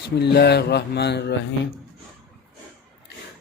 بسم اللہ الرحمن الرحیم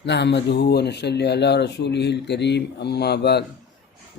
نحمدہ و نصلی علی رسولہ الکریم اما بعد۔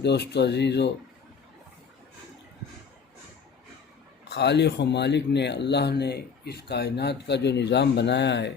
دوستو عزیزو، خالق و مالک نے اللہ نے اس کائنات کا جو نظام بنایا ہے،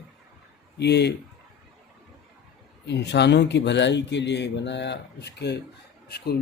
یہ انسانوں کی بھلائی کے لیے بنایا، اس کو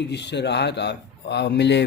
جس سے راحت ملے،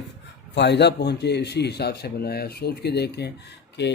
فائدہ پہنچے، اسی حساب سے بنایا۔ سوچ کے دیکھیں کہ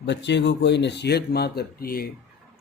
بچے کو کوئی نصیحت ماں کرتی ہے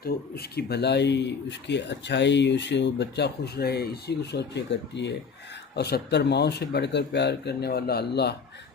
تو اس کی بھلائی، اس کی اچھائی، اس سے بچہ خوش رہے، اسی کو سوچ کے کرتی ہے۔ اور 70 ماؤں سے بڑھ کر پیار کرنے والا اللہ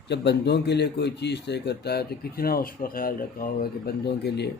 جب بندوں کے لیے کوئی چیز طے کرتا ہے تو کتنا اس پر خیال رکھا ہوا کہ بندوں کے لیے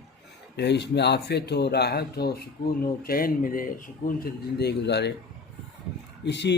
جو ہے اس میں عافیت ہو، راحت ہو، سکون ہو، چین ملے، سکون سے زندگی گزارے۔ اسی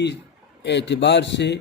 اعتبار سے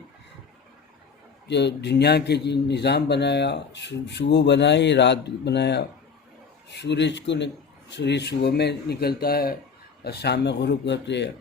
جو دنیا کے نظام بنایا، صبح بنائی، رات بنایا، سورج صبح میں نکلتا ہے اور شام میں غروب کرتے ہے،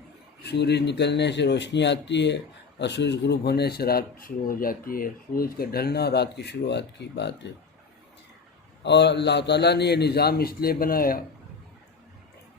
سورج نکلنے سے روشنی آتی ہے اور سورج غروب ہونے سے رات شروع ہو جاتی ہے۔ سورج کا ڈھلنا رات کی شروعات کی بات ہے۔ اور اللہ تعالیٰ نے یہ نظام اس لیے بنایا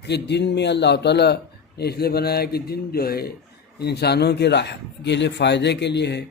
کہ دن میں اللہ تعالیٰ نے اس لیے بنایا کہ دن جو ہے انسانوں کے کے لیے فائدے کے لیے ہے،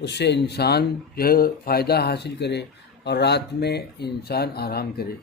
اس سے انسان جو ہے فائدہ حاصل کرے، اور رات میں انسان آرام کرے۔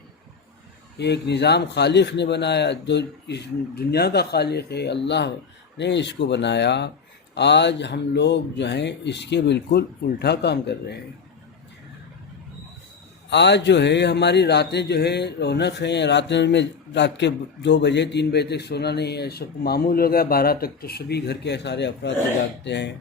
یہ ایک نظام خالق نے بنایا، جو اس دنیا کا خالق ہے، اللہ نے اس کو بنایا۔ آج ہم لوگ جو ہیں اس کے بالکل الٹا کام کر رہے ہیں۔ آج جو ہے ہماری راتیں جو ہے رونق ہیں، رات کے 2 بجے 3 بجے تک سونا نہیں ہے، سب کو معمول ہو گیا 12 تک، تو سبھی گھر کے سارے افراد کو جاگتے ہیں۔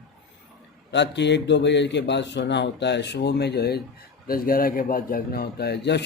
رات کے 1-2 بجے کے بعد سونا ہوتا ہے، صبح میں جو ہے 10-11 کے بعد جاگنا ہوتا ہے۔ جب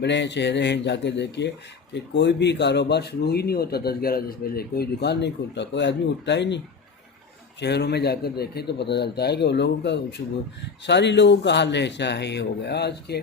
بڑے شہریں ہیں، جا کے دیکھیے کہ کوئی بھی کاروبار شروع ہی نہیں ہوتا 10-11 بجے، کوئی دکان نہیں کھولتا، کوئی آدمی اٹھتا ہی نہیں۔ شہروں میں جا کر دیکھیں تو پتہ چلتا ہے کہ وہ لوگوں کا ساری لوگوں کا حال ایسا ہی ہو گیا آج کے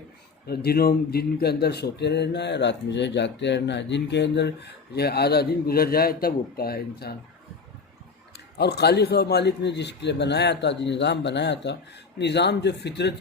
دن کے اندر سوتے رہنا ہے، رات میں جو ہے جاگتے رہنا ہے۔ دن کے اندر جو ہے آدھا دن گزر جائے تب اٹھتا ہے انسان۔ اور خالق و مالک نے جس کے لیے بنایا تھا، جو نظام بنایا تھا، نظام جو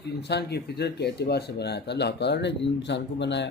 انسان کی فطرت کے اعتبار سے بنایا تھا، اللہ تعالیٰ نے انسان کو بنایا۔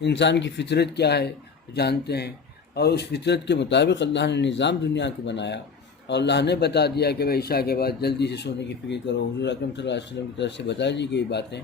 انسان کی فطرت کیا ہے جانتے ہیں، اور اس فطرت کے مطابق اللہ نے نظام دنیا کو بنایا۔ اور اللہ نے بتا دیا کہ عشاء کے بعد جلدی سے سونے کی فکر کرو، حضور اکرم صلی اللہ علیہ وسلم کی طرف سے بتا دی گئی باتیں،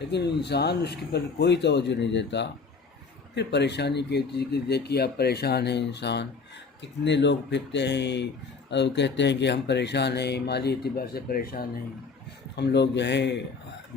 لیکن انسان اس کے پر کوئی توجہ نہیں دیتا۔ پھر پریشانی کی دیکھیے، آپ پریشان ہیں، انسان کتنے لوگ پھرتے ہیں اور کہتے ہیں کہ ہم پریشان ہیں، مالی اعتبار سے پریشان ہیں، ہم لوگ جو ہے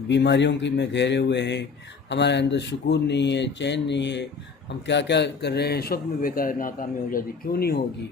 بیماریوں میں گھیرے ہوئے ہیں، ہمارے اندر سکون نہیں ہے، چین نہیں ہے، ہم کیا کیا کر رہے ہیں، سب میں بیکار ناکامی ہو جاتی۔ کیوں نہیں ہوگی؟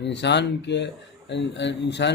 انسان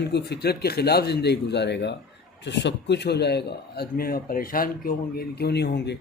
کو فطرت کے خلاف زندگی گزارے گا تو سب کچھ ہو جائے گا۔ آدمی پریشان کیوں نہیں ہوں گے؟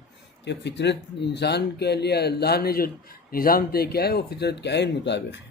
کہ فطرت انسان کے لیے اللہ نے جو نظام طے کیا ہے وہ فطرت کے عین مطابق ہے،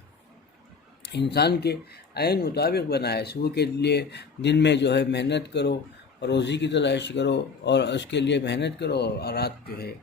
انسان کے عین مطابق بنایا ہے۔ صبح کے لیے دن میں جو ہے محنت کرو اور روزی کی تلاش کرو، اور اس کے لیے محنت کرو، اور رات جو ہے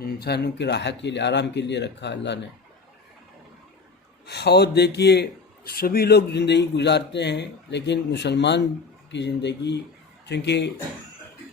انسانوں کی راحت کے لیے، آرام کے لیے رکھا اللہ نے۔ اور دیکھیے سبھی لوگ زندگی گزارتے ہیں، لیکن مسلمان کی زندگی، چونکہ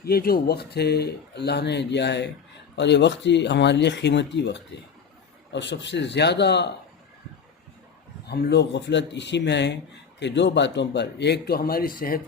یہ جو وقت ہے اللہ نے دیا ہے، اور یہ وقت ہمارے لیے قیمتی وقت ہے، اور سب سے زیادہ ہم لوگ غفلت اسی میں ہیں کہ 2 باتوں پر۔ ایک تو ہماری صحت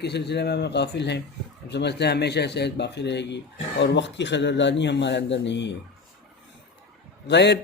کے سلسلے میں ہم غافل ہیں، ہم سمجھتے ہیں ہمیشہ صحت باقی رہے گی، اور وقت کی قدردانی ہمارے اندر نہیں ہے۔ غیر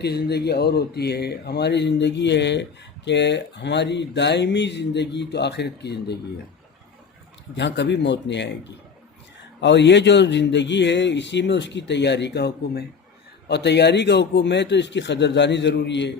کی زندگی اور ہوتی ہے، ہماری زندگی ہے کہ ہماری دائمی زندگی تو آخرت کی زندگی ہے، جہاں کبھی موت نہیں آئے گی۔ اور یہ جو زندگی ہے اسی میں اس کی تیاری کا حکم ہے، اور تیاری کا حکم ہے تو اس کی قدردانی ضروری ہے۔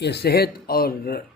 یہ صحت اور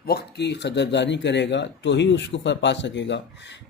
وقت کی قدردانی کرے گا تو ہی اس کو پا سکے گا۔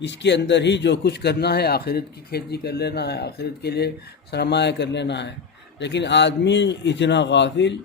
اس کے اندر ہی جو کچھ کرنا ہے، آخرت کی کھیتی کر لینا ہے، آخرت کے لیے سرمایہ کر لینا ہے۔ لیکن آدمی اتنا غافل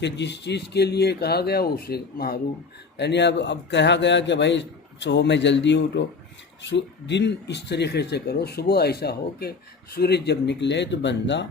کہ جس چیز کے لیے کہا گیا اس سے محروم۔ یعنی اب کہا گیا کہ بھائی صبح میں جلدی اٹھو، دن اس طریقے سے کرو، صبح ایسا ہو کہ سورج جب نکلے تو بندہ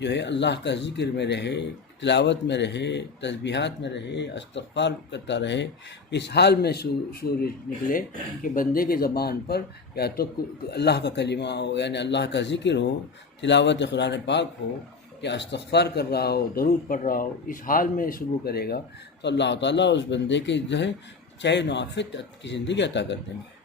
جو ہے اللہ کا ذکر میں رہے، تلاوت میں رہے، تسبیحات میں رہے، استغفار کرتا رہے، اس حال میں سورج نکلے کہ بندے کی زبان پر یا تو اللہ کا کلمہ ہو، یعنی اللہ کا ذکر ہو، تلاوت قرآن پاک ہو، یا استغفار کر رہا ہو، درود پڑھ رہا ہو، اس حال میں صبح کرے گا تو اللہ تعالیٰ اس بندے کے جو ہے چین و عافیت کی زندگی عطا کر دیں گے۔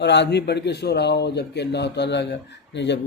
اور آدمی پڑھ کے سو رہا ہو، جب کہ اللہ تعالیٰ نے جب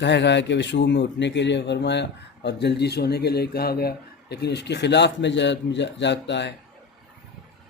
کہا گیا کہ صبح میں اٹھنے کے لیے فرمایا اور جلدی سونے کے لیے کہا گیا، لیکن اس کے خلاف میں جاگتا ہے۔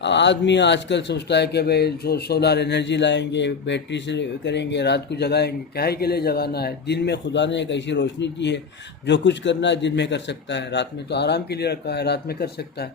آدمی آج کل سوچتا ہے کہ بھئی سولار انرجی لائیں گے، بیٹری سے کریں گے، رات کو جگائیں گے، کیا کے لیے جگانا ہے؟ دن میں خدا نے ایک ایسی روشنی دی ہے، جو کچھ کرنا ہے دن میں کر سکتا ہے، رات میں تو آرام کے لیے رکھا ہے، رات میں کر سکتا ہے۔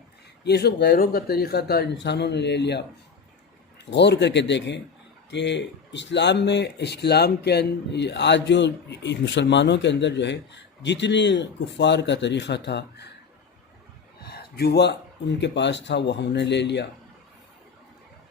یہ سب غیروں کا طریقہ تھا، انسانوں نے لے لیا۔ غور کر کے دیکھیں کہ اسلام کے آج جو مسلمانوں کے اندر جو ہے جتنی کفار کا طریقہ تھا، جوا ان کے پاس تھا وہ ہم نے لے لیا،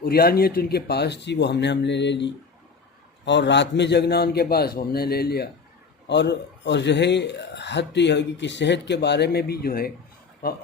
عریانیت ان کے پاس تھی وہ ہم نے لے لی، اور رات میں جگنا ان کے پاس وہ ہم نے لے لیا، اور جو ہے حد تو یہ ہوگی کہ صحت کے بارے میں بھی جو ہے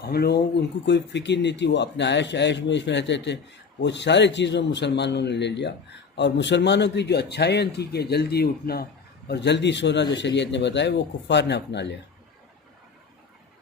ہم لوگوں ان کو کوئی فکر نہیں تھی، وہ اپنے عیش میں اس میں رہتے تھے، وہ سارے چیزوں مسلمانوں نے لے لیا۔ اور مسلمانوں کی جو اچھائیاں تھیں کہ جلدی اٹھنا اور جلدی سونا جو شریعت نے بتایا، وہ کفار نے اپنا لیا۔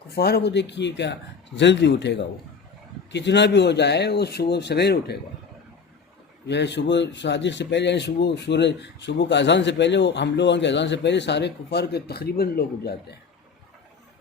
کفاروں کو دیکھیے کیا جلدی اٹھے گا، وہ کتنا بھی ہو جائے وہ صبح سویر اٹھے گا، جو ہے صبح صادق سے پہلے، یعنی صبح کا اذان سے پہلے، وہ ہم لوگوں کے اذان سے پہلے سارے کفار کے تقریباً لوگ اٹھ جاتے ہیں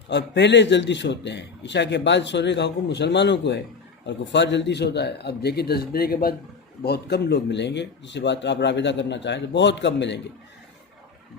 اور پہلے جلدی سوتے ہیں۔ عشاء کے بعد سونے کا حکم مسلمانوں کو ہے اور کفار جلدی سوتا ہے۔ اب دیکھیے 10 بجے کے بعد بہت کم لوگ ملیں گے جس سے بات آپ رابطہ کرنا چاہیں تو بہت کم ملیں گے،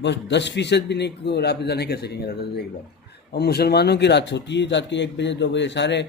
بس 10% بھی نہیں رابطہ نہیں کر سکیں گے 10 بجے کے بعد۔ اور مسلمانوں کی رات ہوتی ہے، رات کے 1 بجے 2 بجے سارے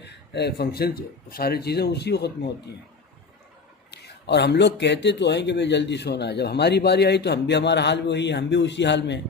فنکشن، ساری چیزیں اسی وقت میں ہوتی ہیں۔ اور ہم لوگ کہتے تو ہیں کہ بھئی جلدی سونا ہے، جب ہماری باری آئی تو ہم بھی، ہمارا حال وہی ہے، ہم بھی اسی حال میں ہیں۔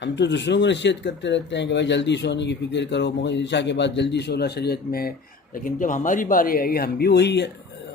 ہم تو دوسروں کو نصیحت کرتے رہتے ہیں کہ بھائی جلدی سونے کی فکر کرو، مگر عشاء کے بعد جلدی سونا شریعت میں ہے، لیکن جب ہماری باری آئی ہم بھی وہی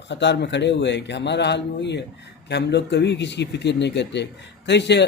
قطار میں کھڑے ہوئے ہیں کہ ہمارا حال بھی وہی ہے کہ ہم لوگ کبھی کسی کی فکر نہیں کرتے، کیسے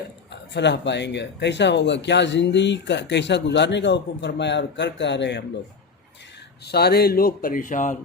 فلاح پائیں گے، کیسا ہوگا، کیا زندگی کیسا گزارنے کا حکم فرمایا اور کر آ رہے ہیں ہم لوگ۔ سارے لوگ پریشان،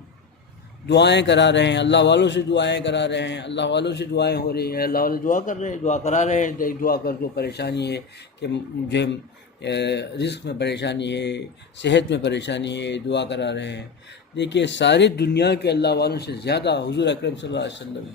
دعائیں کرا رہے ہیں، اللہ والوں سے دعائیں کرا رہے ہیں، اللہ والوں سے دعائیں ہو رہی ہیں، اللہ والے دعا کر رہے ہیں، دعا کرا رہے ہیں، دعا کر کے پریشانی ہے کہ مجھے رزق میں پریشانی ہے، صحت میں پریشانی ہے، دعا کرا رہے ہیں۔ دیکھیے ساری دنیا کے اللہ والوں سے زیادہ حضور اکرم صلی اللہ علیہ وسلم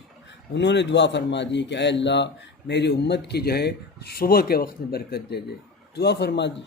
انہوں نے دعا فرما دی کہ اے اللہ میری امت کی جو ہے صبح کے وقت میں برکت دے دے، دعا فرما دی۔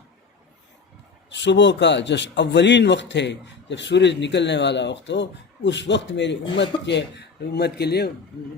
صبح کا جو اولین وقت ہے، جب سورج نکلنے والا وقت ہو، اس وقت میری امت کے لیے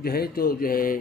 جو ہے تو جو ہے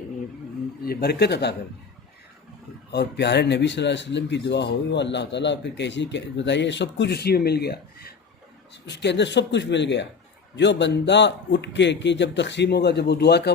یہ برکت عطا کر دے۔ اور پیارے نبی صلی اللہ علیہ وسلم کی دعا ہوئی، وہ اللہ تعالیٰ پھر کیسی بتائیے، سب کچھ اسی میں مل گیا، اس کے اندر سب کچھ مل گیا۔ جو بندہ اٹھ کے کہ جب تقسیم ہوگا، جب وہ دعا کا،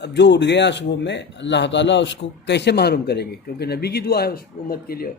اب جو اٹھ گیا صبح میں، اللہ تعالیٰ اس کو کیسے محروم کریں گے، کیونکہ نبی کی دعا ہے اس امت کے لیے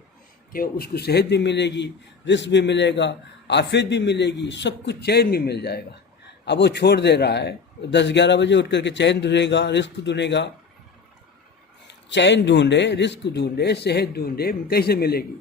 کہ اس کو صحت بھی ملے گی، رزق بھی ملے گا، عافیت بھی ملے گی، سب کچھ چین بھی مل جائے گا۔ اب وہ چھوڑ دے رہا ہے، 10-11 بجے اٹھ کر کے چین ڈھونڈے گا، رزق ڈھونڈے گا، چین ڈھونڈے، رزق ڈھونڈے، صحت ڈھونڈے، کیسے ملے گی؟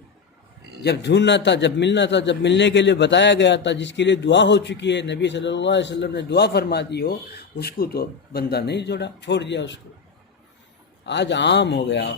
جب ڈھونڈنا تھا، جب ملنا تھا، جب ملنے کے لیے بتایا گیا تھا، جس کے لیے دعا ہو چکی ہے، نبی صلی اللہ علیہ وسلم نے دعا فرما دی ہو، اس کو تو بندہ نہیں چھوڑ دیا اس کو۔ آج عام ہو گیا،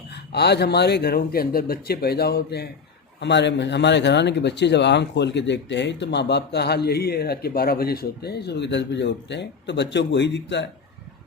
آج ہمارے گھروں کے اندر بچے پیدا ہوتے ہیں، ہمارے گھرانے کے بچے جب آنکھ کھول کے دیکھتے ہیں تو ماں باپ کا حال یہی ہے، رات کے 12 بجے سوتے ہیں، صبح کے 10 بجے اٹھتے ہیں، تو بچوں کو وہی دکھتا ہے۔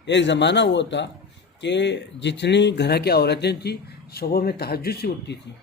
ایک زمانہ وہ تھا کہ جتنی گھر کی عورتیں تھیں صبح میں تہجد سے اٹھتی تھیں،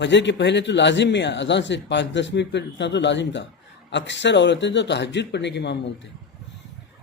فجر کے پہلے تو لازم میں اذان سے 5-10 منٹ پہ اتنا تو لازم تھا، اکثر عورتیں تو تہجد پڑھنے کے معمول تھے،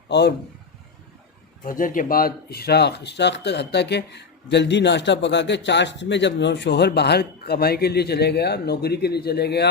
اور فجر کے بعد اشراق تک، حتیٰ کہ جلدی ناشتہ پکا کے چاشت میں، جب شوہر باہر کمائی کے لیے چلے گیا، نوکری کے لیے چلے گیا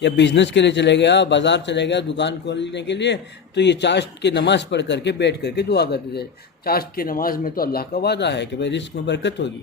یا بزنس کے لیے چلے گیا، بازار چلے گیا دکان کھولنے کے لیے، تو یہ چاشت کی نماز پڑھ کر کے بیٹھ کر کے دعا کرتے تھے۔ چاشت کی نماز میں تو اللہ کا وعدہ ہے کہ بھائی رزق میں برکت ہوگی۔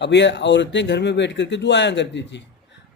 اب یہ عورتیں گھر میں بیٹھ کر کے دعائیں کرتی تھی۔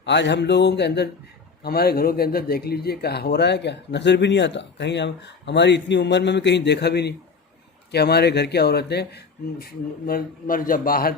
آج ہم لوگوں کے اندر، ہمارے گھروں کے اندر دیکھ لیجئے کیا ہو رہا ہے، کیا نظر بھی نہیں آتا، کہیں ہماری اتنی عمر میں کہیں دیکھا بھی نہیں۔ کہ ہمارے گھر کی عورتیں مرد جب باہر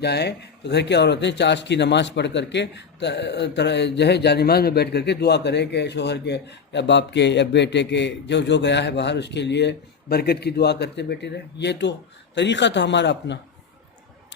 جائیں تو گھر کی عورتیں چاش کی نماز پڑھ کر کے جو ہے جانماز میں بیٹھ کر کے دعا کریں کہ شوہر کے یا باپ کے یا بیٹے کے جو گیا ہے باہر اس کے لیے برکت کی دعا کرتے بیٹھے رہیں. یہ تو طریقہ تھا ہمارا اپنا،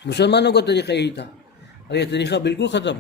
مسلمانوں کا طریقہ یہی تھا، اور یہ طریقہ بالکل ختم.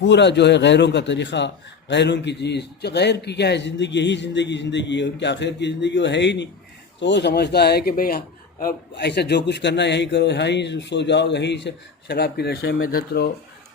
پورا جو ہے غیروں کا طریقہ، غیروں کی چیز، غیر کی کیا ہے زندگی، یہی زندگی ہے، ان کی آخرت کی زندگی وہ ہے ہی نہیں. تو وہ سمجھتا ہے کہ بھئی اب ایسا جو کچھ کرنا یہیں کرو، یہیں سو جاؤ، یہیں سے شراب کی نشے میں دھت رہو،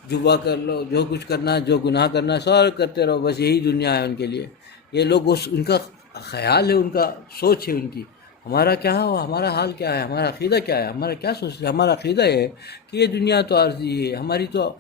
جوا کر لو، جو کچھ کرنا جو گناہ کرنا سب کرتے رہو، بس یہی دنیا ہے ان کے لیے. یہ لوگ ان کا خیال ہے، ان کا سوچ ہے ان کی. ہمارا کیا ہے، ہمارا حال کیا ہے، ہمارا عقیدہ کیا ہے، ہمارا کیا سوچ ہے. ہمارا عقیدہ یہ ہے کہ یہ دنیا تو عارضی ہے، ہماری تو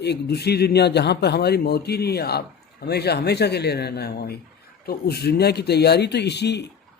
ایک دوسری دنیا جہاں پر ہماری موت ہی نہیں ہے، آپ ہمیشہ کے لیے رہنا ہے وہیں. تو اس دنیا کی تیاری تو اسی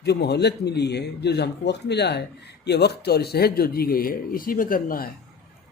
جو مہلت ملی ہے، جو ہم کو وقت ملا ہے، یہ وقت اور صحت جو دی گئی ہے، اسی میں کرنا ہے.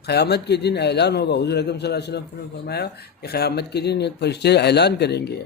قیامت کے دن اعلان ہوگا. حضور اکرم صلی اللہ علیہ وسلم نے فرمایا کہ قیامت کے دن ایک فرشتے اعلان کریں گے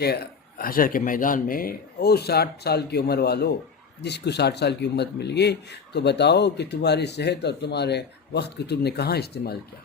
کہ حشر کے میدان میں، او 60 سال کی عمر والو، جس کو 60 سال کی امت مل گئی، تو بتاؤ کہ تمہاری صحت اور تمہارے وقت کو تم نے کہاں استعمال کیا.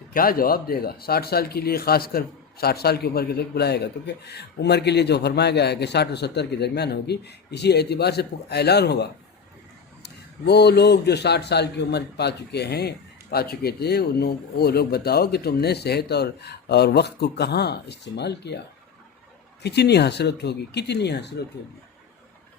تو کیا جواب دے گا؟ 60 سال کے لیے خاص کر 60 سال کی عمر کے تک بلائے گا، کیونکہ عمر کے لیے جو فرمایا گیا ہے کہ 60 اور 70 کے درمیان ہوگی، اسی اعتبار سے اعلان ہوگا. وہ لوگ جو 60 سال کی عمر پا چکے تھے، وہ لوگ بتاؤ کہ تم نے صحت اور وقت کو کہاں استعمال کیا. کتنی حسرت ہوگی، کتنی حسرت ہوگی.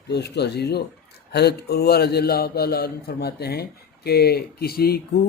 دوستو عزیزو، حضرت عروہ رضی اللہ تعالیٰ عنہ فرماتے ہیں کہ کسی کو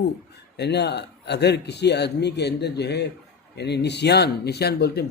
اگر کسی آدمی کے اندر جو ہے یعنی نسیان بولتے ہیں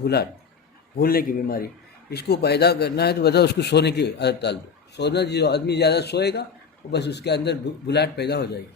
بھولنے کی بیماری، اس کو پیدا کرنا ہے تو بتاؤ اس کو سونے کی عادت ڈال دو. سونا جو آدمی زیادہ سوئے گا وہ بس اس کے اندر بھلاٹ پیدا ہو جائے گی،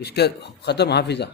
اس کا ختم حافظہ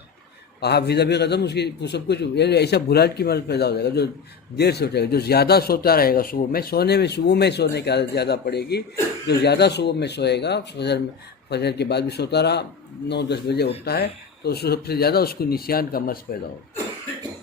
بھی ختم، اس کی سب کچھ یعنی ایسا بھلاٹ کی مرض پیدا ہو جائے گا جو دیر سے اٹھے گا. جو زیادہ سوتا رہے گا صبح میں سونے کی عادت زیادہ پڑے گی. جو زیادہ صبح میں سوئے گا، فجر کے بعد بھی سوتا رہا، 9-10 بجے اٹھتا ہے، تو سب سے زیادہ اس کو نسیان کا مرض پیدا ہوگا.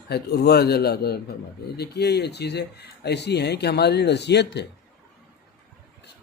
حضرت عروہ رضی اللہ تعالیٰ فرماتے ہیں. دیکھیے یہ چیزیں ایسی ہیں کہ ہمارے لیے نصیحت ہے.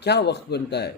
کیا وقت بنتا ہے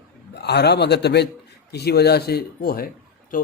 آرام، اگر طبیعت کسی وجہ سے وہ ہے تو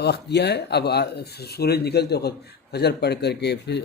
وقت دیا ہے. اب سورج نکلتے وقت فجر پڑھ کر کے، پھر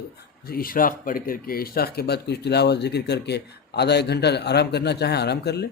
اشراق پڑھ کر کے، اشراق کے بعد کچھ تلاوت ذکر کر کے آدھا ایک گھنٹہ آرام کرنا چاہیں آرام کر لیں.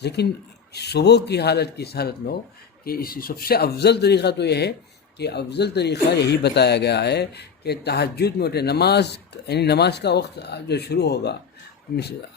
لیکن صبح کی حالت کس حالت میں ہو کہ سب سے افضل طریقہ تو یہ ہے کہ افضل طریقہ یہی بتایا گیا ہے کہ تہجد میں اٹھے. یعنی نماز کا وقت جو شروع ہوگا،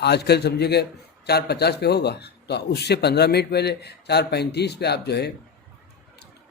آج کل سمجھے کہ 4:50 پہ ہوگا، تو اس سے 15 منٹ پہلے 4:35 پہ آپ جو ہے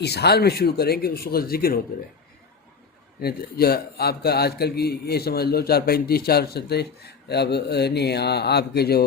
اس حال میں شروع کریں کہ اس وقت ذکر ہوتے رہے. جو آپ کا آج کل کی یہ سمجھ لو 4:35 4:27 اب نہیں، آپ کے جو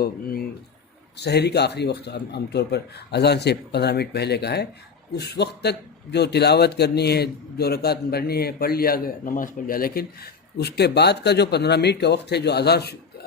سحری کا آخری وقت عام طور پر اذان سے 15 منٹ پہلے کا ہے، اس وقت تک جو تلاوت کرنی ہے، جو رکعت پڑھنی ہے پڑھ لیا گیا، نماز پڑھ لیا. لیکن اس کے بعد کا جو 15 منٹ کا وقت ہے، جو اذان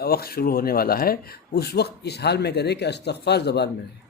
وقت شروع ہونے والا ہے، اس وقت اس حال میں کرے کہ استغفار زبان میں رہے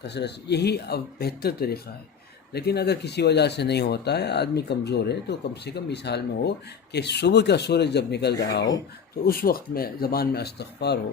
کثرت سے. یہی اب بہتر طریقہ ہے. لیکن اگر کسی وجہ سے نہیں ہوتا ہے، آدمی کمزور ہے، تو کم سے کم اس حال میں ہو کہ صبح کا سورج جب نکل رہا ہو تو اس وقت میں زبان میں استغفار ہو،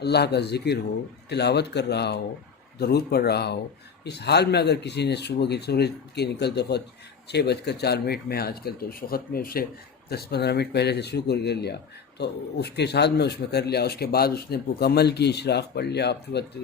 اللہ کا ذکر ہو، تلاوت کر رہا ہو، درود پڑھ رہا ہو. اس حال میں اگر کسی نے صبح کے سورج کے نکلتے وقت 6:04 میں آج کل، تو اس وقت میں اسے 10-15 منٹ پہلے سے شروع کر لیا، تو اس کے ساتھ میں اس میں کر لیا. اس کے بعد اس نے مکمل کی اشراق پڑھ لیا، اس کے بعد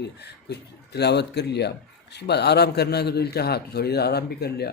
کچھ تلاوت کر لیا. اس کے بعد آرام کرنا ہے تو دل چاہا تو تھوڑی دیر آرام بھی کر لیا.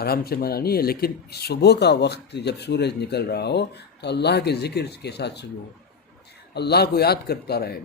آرام سے منع نہیں ہے، لیکن صبح کا وقت جب سورج نکل رہا ہو تو اللہ کے ذکر کے ساتھ شروع ہو. اللہ کو یاد کرتا رہے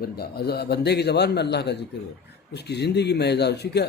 بندے کی زبان میں اللہ کا ذکر ہو، اس کی زندگی میں اعزاز. چونکہ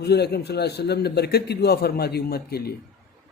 حضور اکرم صلی اللہ علیہ وسلم نے برکت کی دعا فرما دی امت کے لیے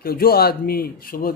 کہ جو آدمی صبح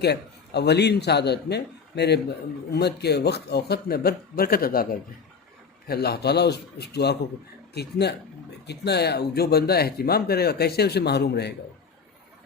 کے اولین سعادت میں میرے امت کے اوقات میں برکت عطا کر دے، پھر اللہ تعالیٰ اس دعا کو کتنا جو بندہ اہتمام کرے گا، کیسے اسے محروم رہے گا.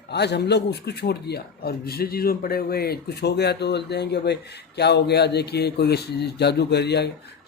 آج ہم لوگ اس کو چھوڑ دیا اور دوسری چیزوں میں پڑے ہوئے. کچھ ہو گیا تو بولتے ہیں کہ بھائی کیا ہو گیا، دیکھیے کوئی جادو کر دیا،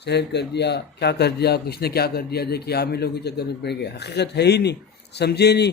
سحر کر دیا، کیا کر دیا، کس نے کیا کر دیا، دیکھیے عاملوں کے چکر میں پڑ گئے. حقیقت ہے ہی نہیں، سمجھے نہیں.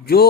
جو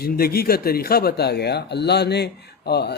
زندگی کا طریقہ بتا گیا اللہ نے،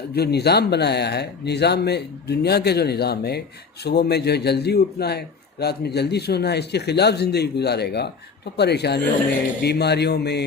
جو نظام بنایا ہے، نظام میں دنیا کے جو نظام ہے، صبح میں جو ہے جلدی اٹھنا ہے، رات میں جلدی سونا ہے، اس کے خلاف زندگی گزارے گا تو پریشانیوں میں، بیماریوں میں،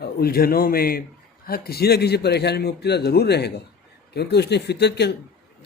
الجھنوں میں، ہر کسی نہ کسی پریشانی میں مبتلا ضرور رہے گا، کیونکہ اس نے فطرت کے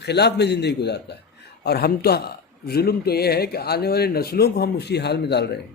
خلاف میں زندگی گزارتا ہے۔ اور ہم تو ظلم تو یہ ہے کہ آنے والے نسلوں کو ہم اسی حال میں ڈال رہے ہیں۔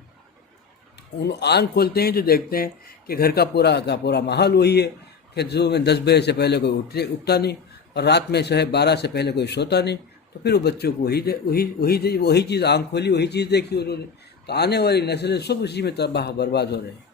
ان آنکھ کھولتے ہیں تو دیکھتے ہیں کہ گھر کا پورا ماحول وہی ہے کہ صبح میں 10 بجے سے پہلے کوئی اٹھتا نہیں، اور رات میں 12 سے پہلے کوئی سوتا نہیں، تو پھر وہ بچوں کو وہی چیز آنکھ کھولی، وہی چیز دیکھی انہوں نے، تو آنے والی نسلیں سب اسی میں تباہ برباد ہو رہے ہیں۔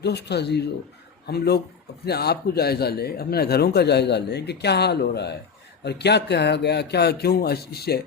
دوست عزیزو، ہم لوگ اپنے آپ کو جائزہ لیں، اپنے گھروں کا جائزہ لیں کہ کیا حال ہو رہا ہے اور کیا کہا گیا، کیوں اس سے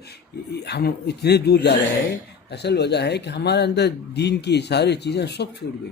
ہم اتنے دور جا رہے ہیں۔ اصل وجہ ہے کہ ہمارے اندر دین کی ساری چیزیں سب چھوٹ گئی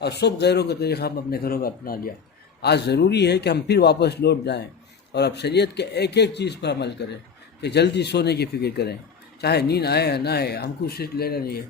اور سب غیروں کا طریقہ ہم اپنے گھروں میں اپنا لیا۔ آج ضروری ہے کہ ہم پھر واپس لوٹ جائیں اور اب شریعت کے ایک ایک چیز پر عمل کریں، کہ جلدی سونے کی فکر کریں، چاہے نیند آئے یا نہ آئے، ہم کو صرف لینا نہیں ہے۔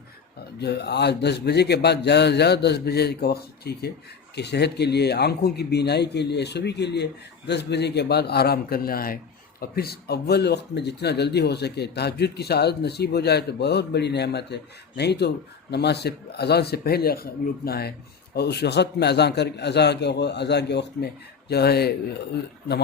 جو آج 10 بجے کے بعد زیادہ سے زیادہ 10 بجے کا وقت ٹھیک ہے کہ صحت کے لیے، آنکھوں کی بینائی کے لیے، سبھی کے لیے 10 بجے کے بعد آرام کرنا ہے۔ اور پھر اول وقت میں جتنا جلدی ہو سکے تہجد کی سعادت نصیب ہو جائے تو بہت بڑی نعمت ہے، نہیں تو اذان سے پہلے اٹھنا ہے، اور اس وقت میں اذان کے وقت میں جو ہے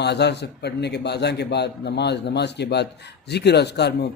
اذان سے پڑھنے کے بعد، اذان کے بعد نماز کے بعد ذکر اذکار میں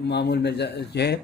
معمول میں جو ہے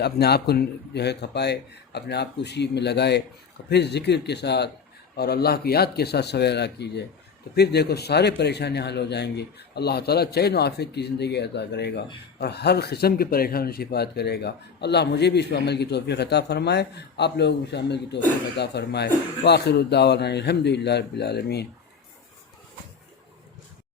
اپنے آپ کو جو ہے کھپائے، اپنے آپ کو اسی میں لگائے، اور پھر ذکر کے ساتھ اور اللہ کی یاد کے ساتھ سویرا کیجیے، تو پھر دیکھو سارے پریشانیاں حل ہو جائیں گی۔ اللہ تعالیٰ چین و عافیت کی زندگی عطا کرے گا اور ہر قسم کی پریشانی سے حفاظت کرے گا۔ اللہ مجھے بھی اس پر عمل کی توفیق عطا فرمائے، آپ لوگوں کو اس پر عمل کی توفیق عطا فرمائے۔ وآخر الدعوانا الحمد للہ رب العالمین۔